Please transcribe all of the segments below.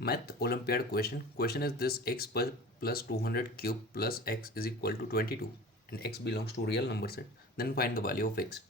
Math Olympiad question. Question is this: x plus 200 cube plus x is equal to 22 and x belongs to real number set. Then find the value of x.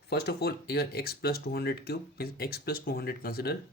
First of all, here x plus 200 cube means x plus 200 consider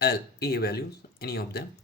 a values, any of them.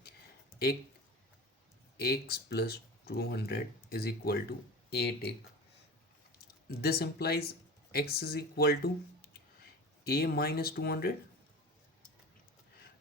A, x plus 200 is equal to a take. This implies x is equal to a minus 200.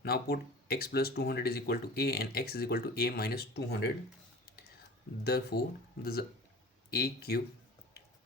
Now put x plus 200 is equal to a and x is equal to a minus 200. Therefore, this is a cube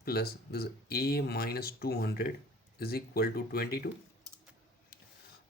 plus this a minus 200 is equal to 22.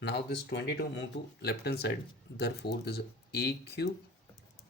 Now this 22 move to left hand side. Therefore, this a cube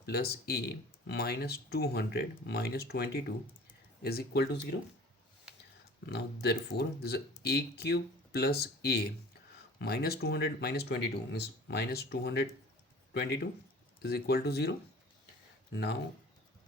plus a minus 200 minus 22 is equal to 0. Now therefore, this a cube plus a minus 200 minus 22 means minus 222 is equal to 0. Now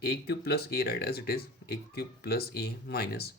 a cube plus a, right, as it is, a cube plus a minus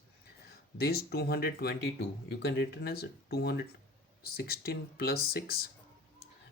this 222 you can written as 216 plus 6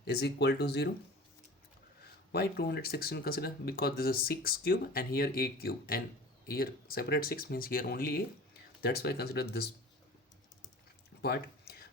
is equal to 0. Why 216 consider? Because this is 6 cube and here a cube and here separate 6 means here only a. That's why consider this part.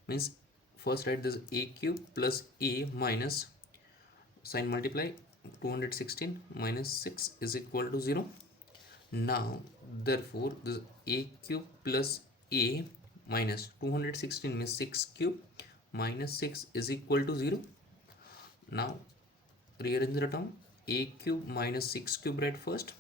Means first write this a cube plus a minus sign multiply 216 minus 6 is equal to 0. Now therefore this a cube plus a minus 216 means 6 cube minus 6 is equal to 0. Now rearrange the term. A cube minus 6 cube write first,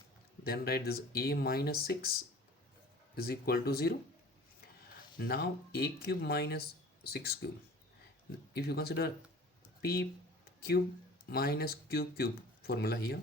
then write this a minus 6 is equal to 0. Now a cube minus 6 cube, if you consider p cube minus q cube formula here,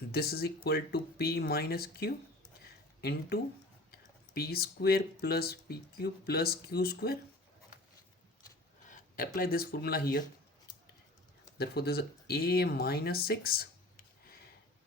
this is equal to p minus q into p square plus p cube plus q square. Apply this formula here. Therefore this is a minus 6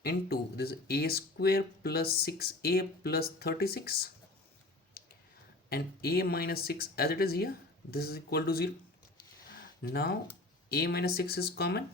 into this a square plus 6a plus 36 and a minus 6 as it is here, this is equal to 0. Now a minus 6 is common,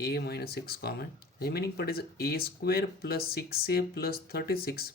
a minus 6 common, remaining part is a square plus 6a plus 36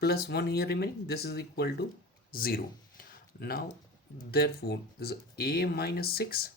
plus 1 here remaining, this is equal to 0. Now therefore this is a minus 6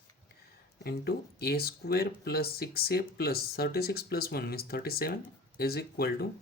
into a square plus 6a plus 36 plus 1 means 37 is equal to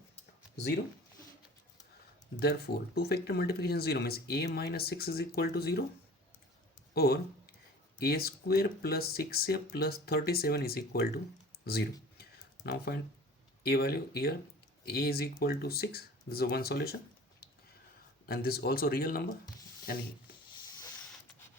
0. Therefore 2 factor multiplication 0 means a minus 6 is equal to 0, or a square plus 6a plus 37 is equal to 0. Now find a value here. A is equal to 6. This is one solution, and this also real number, and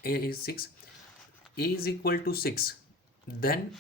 a is 6. A is equal to 6. Then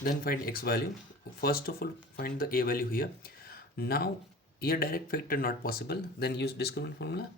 find x value. First of all find the a value here. Now here direct factor not possible, then use discriminant formula.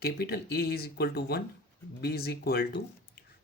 Capital A is equal to 1, B is equal to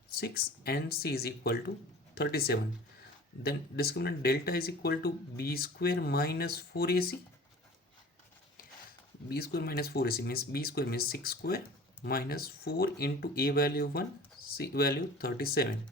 6 and C is equal to 37. Then discriminant delta is equal to b square minus 4ac. b square minus 4ac means b square means 6 square minus 4 into a value 1, C value 37.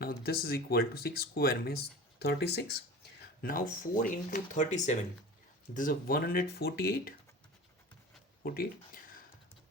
Now this is equal to 6 square means 36. Now 4 into 37, this is 148,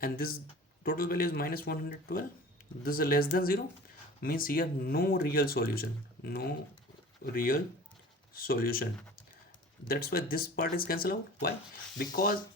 and this total value is minus 112. This is less than 0 means here no real solution, no real solution. That's why this part is cancelled out. Why? Because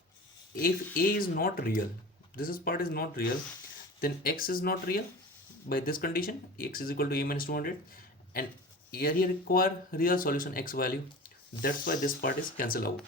if a is not real, this part is not real, then x is not real. By this condition x is equal to a minus 200, and here you require real solution x value. That's why this part is cancelled out.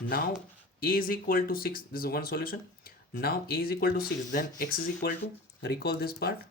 Now a is equal to 6, this is one solution. Now a is equal to 6, then x is equal to, recall this part,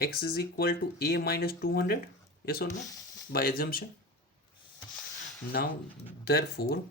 x is equal to a minus 200, yes or no, by assumption. Now therefore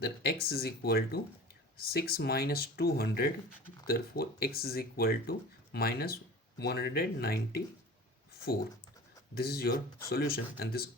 that x is equal to 6 minus 200, therefore x is equal to minus 194. This is your solution, and this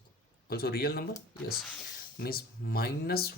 also real number, yes, means minus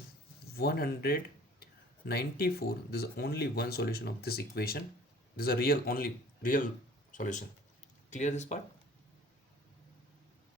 194. This is only one solution of this equation. This is a real, only real solution. Clear this part?